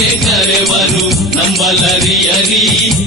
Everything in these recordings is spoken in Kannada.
ಕರೆವರು ನಂಬಲರಿಯರಿ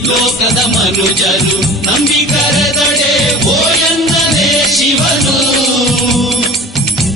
ಲೋಕದ ಮನುಜರು ನಂಬಿ ಕರೆದಡೆ ಓಯನ್ನಲೇ ಶಿವನು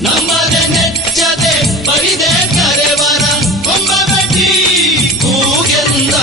ನಮ್ಮದೆ ನೆಚ್ಚದೆ ಪರಿದೆ ಕರೆವರ ಕೊಂಬಗಟ್ಟಿ ಕೂಗೆಂದ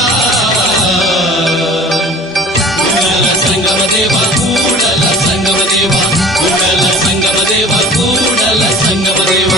ಕೂಡಲ ಸಂಗಮ ದೇವ ಕೂಡಲ ಸಂಗಮ ದೇವ ಕೂಡಲ ಸಂಗಮ ದೇವ ಕೂಡಲ ಸಂಗಮ ದೇವ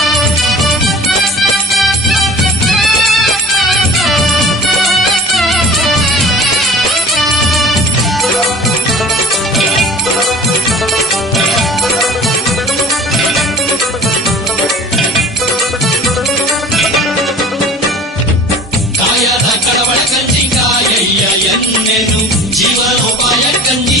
ಜೀವನೋಪಾಯ ಕಂಜಿ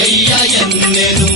ಅಯ್ಯ ಎನ್ನೆನು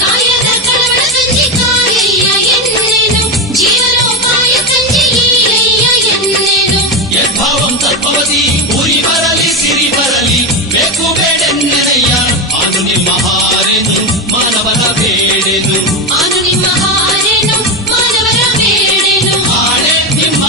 ಕಾಯದ ಕಳವಳ ಕಂಜಿ ಕಾಯಯ್ಯ ಎನ್ನೆನು ಜೀವನೋಪಾಯ ಕಂಜಿ ಅಯ್ಯ ಎನ್ನೆನು ಯದ್ಭಾವಂ ತತ್ವವತಿ ಊರಿ ಬರಲಿ ಸಿರಿ ಬರಲಿ ಬೇಕು ಬೇಡೆನ್ನೆನಯ್ಯ ಆನು ನಿಮ್ಮ ಹಾರೆನು ಮಾನವನ ಬೇಡೆನು ಆನು ನಿಮ್ಮ ಹಾರೆನು ಮಾನವನ ಬೇಡೆನು ಹಾಡೆ ನಿಮ್ಮ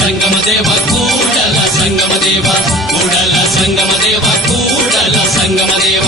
ಸಂಗಮ ದೇವ ಕೂಡಲ ಸಂಗಮ ದೇವ ಕೂಡಲ ಸಂಗಮ ದೇವ ಕೂಡಲ ಸಂಗಮ ದೇವ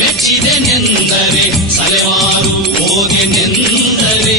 ಮೆಚ್ಚಿದೆನೆಂದರೆ ಸಲೆವಾರು ಹೋಗೆನೆಂದರೆ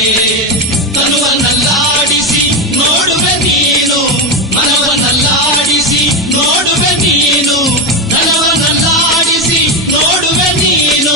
ತನುವನ್ನಲ್ಲಾಡಿಸಿ ನೋಡುವೆ ನೀನು ಮನವನ್ನಲ್ಲಾಡಿಸಿ ನೋಡುವೆ ನೀನು ಧನವನ್ನಲ್ಲಾಡಿಸಿ ನೋಡುವೆ ನೀನು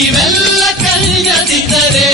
ಇವೆಲ್ಲ ಕಲಿಯದಿದ್ದರೆ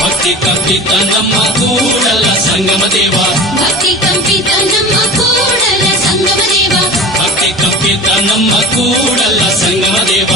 ಭಕ್ತಿ ಕಂಪಿತ ನಮ್ಮ ಕೂಡಲ ಸಂಗಮ ದೇವ ಭಕ್ತಿ ಕಂಪಿತ ನಮ್ಮ ಕೂಡಲ ಸಂಗಮ ದೇವ ಭಕ್ತಿ ಕಂಪಿತ ನಮ್ಮ ಕೂಡಲ ಸಂಗಮ ದೇವ